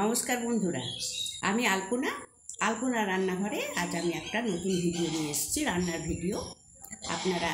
নমস্কার বন্ধুরা, আমি আলপনা রান্নাঘরে আজ আমি একটা নতুন ভিডিও নিয়ে এসেছি, রান্নার ভিডিও। আপনারা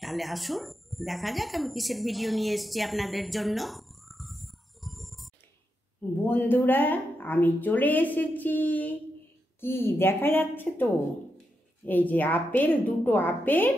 তাহলে আসুন, দেখা যাক আমি কিসের ভিডিও নিয়ে এসেছি আপনাদের জন্য। বন্ধুরা, আমি চলে এসেছি। কি দেখা যাচ্ছে তো, এই যে দুটো আপেল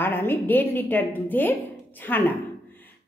আর আমি 1.5 লিটার দুধের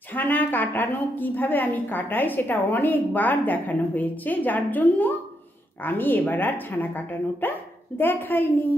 ছানা কাটানো কিভাবে আমি কাটাই সেটা অনেকবার দেখানো হয়েছে, যার জন্য আমি এবার আর ছানা কাটানোটা দেখাইনি।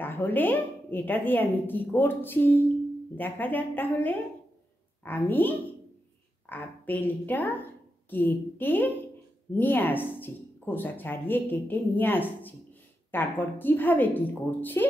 তাহলে এটা দিয়ে আমি কি করছি দেখা যাক। তাহলে আমি আপেলটা কেটে নিয়ে আসছি, খোসা ছাড়িয়ে কেটে নিয়ে আসছি। তারপর কিভাবে কি করছি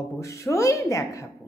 অবশ্যই দেখাবো।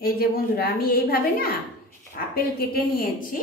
এই যে বন্ধুরা, আমি এইভাবে না আপেল কেটে নিয়েছি।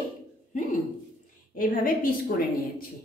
এইভাবে পিস করে নিয়েছি,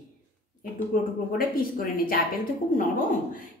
এই টুকরো টুকরো করে পিস করে নিয়েছি। আপেল তো খুব নরম,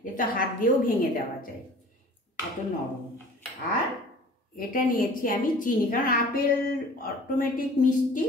এ তো হাত দিয়েও ভেঙে দেওয়া যায়, এত নরম। আর এটা নিয়েছি আমি চিনি, কারণ আপেল অটোমেটিক মিষ্টি,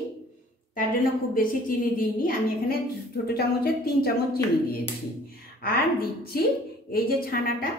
তার জন্য খুব বেশি চিনি দিইনি। আমি এখানে ছোটো চামচের 3 চামচ চিনি দিয়েছি। আর দিচ্ছি এই যে ছানাটা,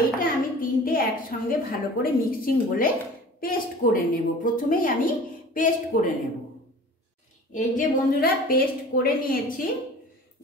এইটা আমি 3টে একসঙ্গে ভালো করে মিক্সিং বলে পেস্ট করে নেব। প্রথমেই আমি পেস্ট করে নেব। এই যে বন্ধুরা, পেস্ট করে নিয়েছি।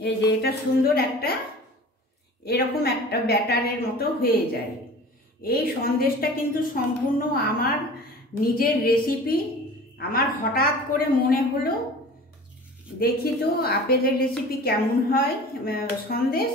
এই যে এটা সুন্দর একটা এরকম একটা ব্যাটারের মতো হয়ে যায়। এই সন্দেশটা কিন্তু সম্পূর্ণ আমার নিজের রেসিপি। আমার হঠাৎ করে মনে হলো দেখি তো আপেলের রেসিপি কেমন হয়, সন্দেশ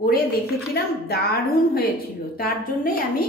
করে দেখেছিলাম, দারুণ হয়েছিল। তার জন্যই আমি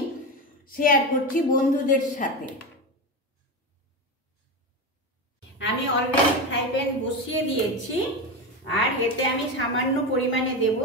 শেয়ার করছি বন্ধুদের সাথে। আমি অলরেডি ফ্রাই প্যান বসিয়ে দিয়েছি, আর এতে আমি সামান্য পরিমাণে দেব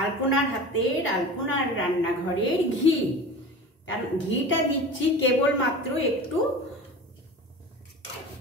আলপনার রান্নাঘরের ঘি। কারণ ঘিটা দিচ্ছি কেবলমাত্র একটু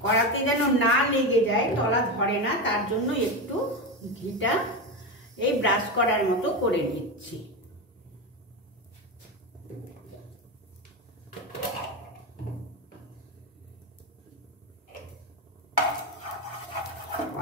কড়াতে যেন না লেগে যায়, তলা ধরে না, তার জন্য একটু ঘিটা এই ব্রাশ করার মতো করে নিচ্ছি।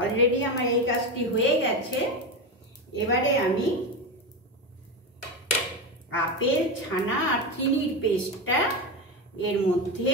অলরেডি আমার এই কাজটি হয়ে গেছে। এবারে আমি আপেল, ছানা আর চিনির পেস্টটা এর মধ্যে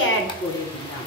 অ্যাড করে দিলাম।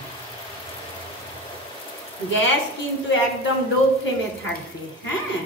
গ্যাস কিন্তু একদম লো ফ্লেমে থাকবে, হ্যাঁ।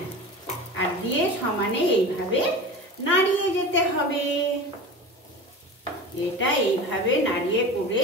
আর দিয়ে সমানে এইভাবে নাড়িয়ে যেতে হবে। এটা এইভাবে নাড়িয়ে করে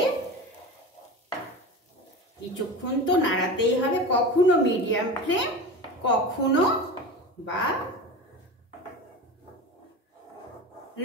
কিছুক্ষণ তো নাড়াতেই হবে, কখনো মিডিয়াম ফ্লেম, কখনো বা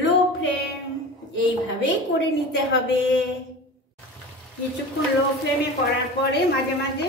লো ফ্লেম, এইভাবেই করে নিতে হবে। কিছুক্ষণ লো ফ্লেমে করার পরে মাঝে মাঝে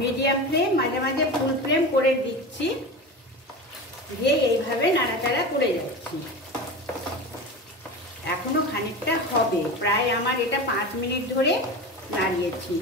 মিডিয়াম ফ্লেম, মাঝে মাঝে ফুল ফ্লেম করে দিচ্ছি, দিয়ে এইভাবে নাড়াচাড়া করে যাচ্ছি। এখনো খানিকটা হবে, প্রায় আমার এটা 5 মিনিট ধরে নাড়িয়েছি।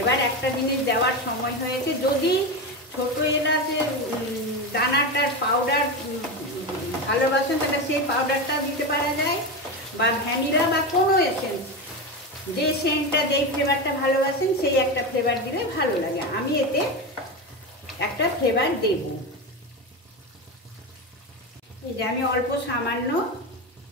এবার একটা জিনিস দেওয়ার সময় হয়েছে, যদি ছোট এলাচের দানাটার পাউডার ভালোবাসেন তাহলে সেই পাউডারটা দিতে পারা যায়, বা ভ্যানিলা বা কোনো এসেন্স, যে সেন্টটা যেই ফ্লেভারটা ভালোবাসেন সেই একটা ফ্লেভার দিলে ভালো লাগে। আমি এতে একটা ফ্লেভার দেব। এই যে আমি অল্প সামান্য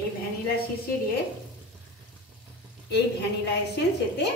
এই ভ্যানিলা শিশিরে এই ভ্যানিলা এসেন্স এতে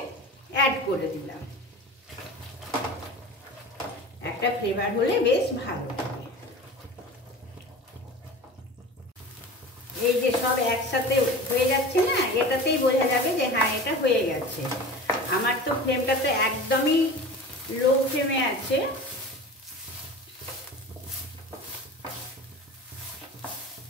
অ্যাড করে দিলাম। একটা ফ্লেভার হলে বেশ ভালো লাগে। এই যে সব একসাথে হয়ে যাচ্ছে না, এটাতেই বোঝা যাবে যে হ্যাঁ এটা হয়ে গেছে। আমার তো ফ্লেমটা তো একদমই লো ফ্লেমে আছে।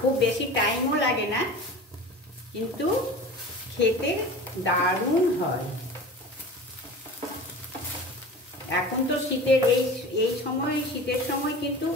খুব বেশি টাইমও লাগে না, কিন্তু খেতে দারুণ হয়। এখন তো শীতের শীতের সময় কিন্তু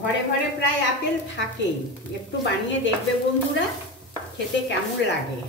ঘরে ঘরে প্রায় আপেল থাকেই। একটু বানিয়ে দেখবে বন্ধুরা, খেতে কেমন লাগে।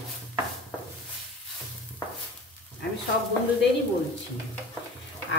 আমি সব বন্ধুদেরই বলছি।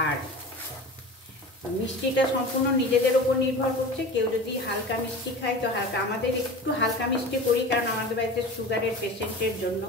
আর মিষ্টিটা সম্পূর্ণ নিজেদের ওপর নির্ভর করছে। কেউ যদি হালকা মিষ্টি খায় তো হালকা, আমাদের একটু হালকা মিষ্টি করি কারণ আমাদের বাড়িতে সুগারের পেশেন্টের জন্য।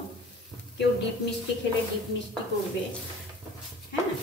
কেউ ডিপ মিষ্টি খেলে ডিপ মিষ্টি করবে, হ্যাঁ।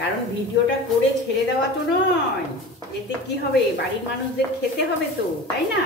কারণ ভিডিওটা করে ছেড়ে দেওয়া তো নয়, এতে কি হবে, বাড়ির মানুষদের খেতে হবে তো, তাই না?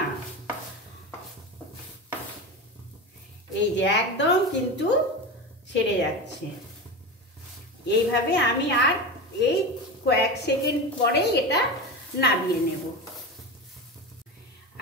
এই যে একদম কিন্তু সেরে যাচ্ছে। এইভাবে আমি আর এই কয়েক সেকেন্ড পরে এটা নামিয়ে নেব।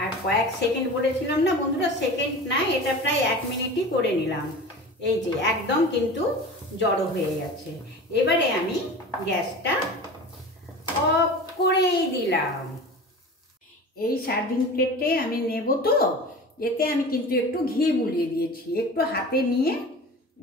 আর কয়েক সেকেন্ড বলেছিলাম না বন্ধুরা, সেকেন্ড না, এটা প্রায় 1 মিনিটই করে নিলাম। এই যে একদম কিন্তু জড়ো হয়ে গেছে। এবারে আমি গ্যাসটা অফ করেই দিলাম। এই সার্ভিং প্লেটে আমি নেব তো, এতে আমি কিন্তু একটু ঘি বুলিয়ে দিয়েছি, একটু হাতে নিয়ে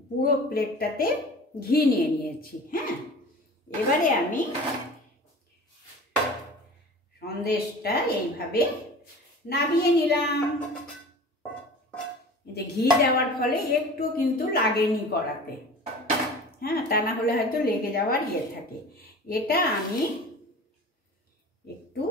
পুরো প্লেটটাতে ঘি নিয়ে নিয়েছি, হ্যাঁ। এবারে আমি সন্দেশটা এইভাবে নামিয়ে নিলাম। এতে ঘি দেওয়ার ফলে একটু কিন্তু লাগেনি কড়াতে, হ্যাঁ, তা না হলে হয়তো লেগে যাওয়ার ইয়ে থাকে। এটা আমি একটু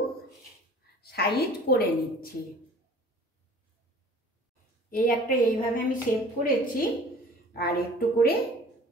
সাইড করে নিচ্ছি। এই একটা এইভাবে আমি শেপ করেছি, আর একটু করে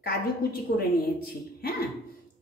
কাজু কুচি করে নিয়েছি, হ্যাঁ।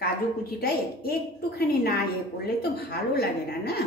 কাজু কুচিটা একটুখানি না ইয়ে করলে তো ভালো লাগে না, না?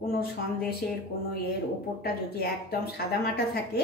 কোনো সন্দেশের কোনো এর ওপরটা যদি একদম সাদামাটা থাকে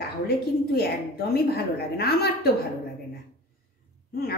তাহলে কিন্তু একদমই ভালো লাগে না, আমার তো ভালো লাগে না।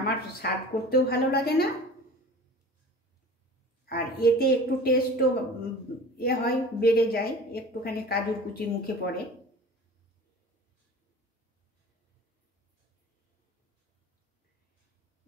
আমার সার্ভ করতেও ভালো লাগে না। আর এতে একটু টেস্টও হয়, বেড়ে যায়, একটুখানি কাজুর কুচি মুখে পড়ে।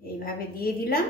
এইভাবে দিয়ে দিলাম।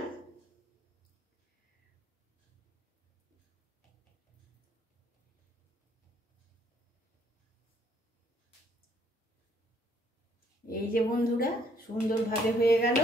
এই যে বন্ধুরা সুন্দরভাবে হয়ে গেল।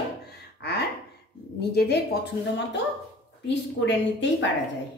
আর নিজেদের পছন্দ মতো পিস করে নিতেই পারা যায়।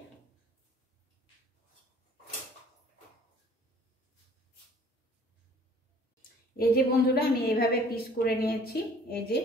এই যে বন্ধুরা আমি এইভাবে পিস করে নিয়েছি, এই যে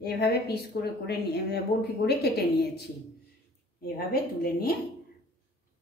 এইভাবে পিস করে করে নিয়ে বরফি করে কেটে নিয়েছি। এইভাবে তুলে নিয়ে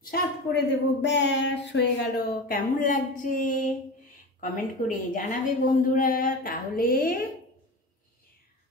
সার্ভ করে দেবো, ব্যাস হয়ে গেল। কেমন লাগছে কমেন্ট করে জানাবে বন্ধুরা। তাহলে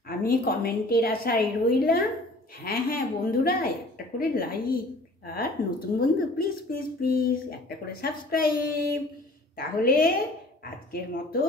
আমি কমেন্টের আশায় রইলাম। হ্যাঁ হ্যাঁ বন্ধুরা, একটা করে লাইক, আর নতুন বন্ধু প্লিজ প্লিজ প্লিজ একটা করে সাবস্ক্রাইব। তাহলে আজকের মতো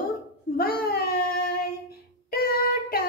বাই, টাটা।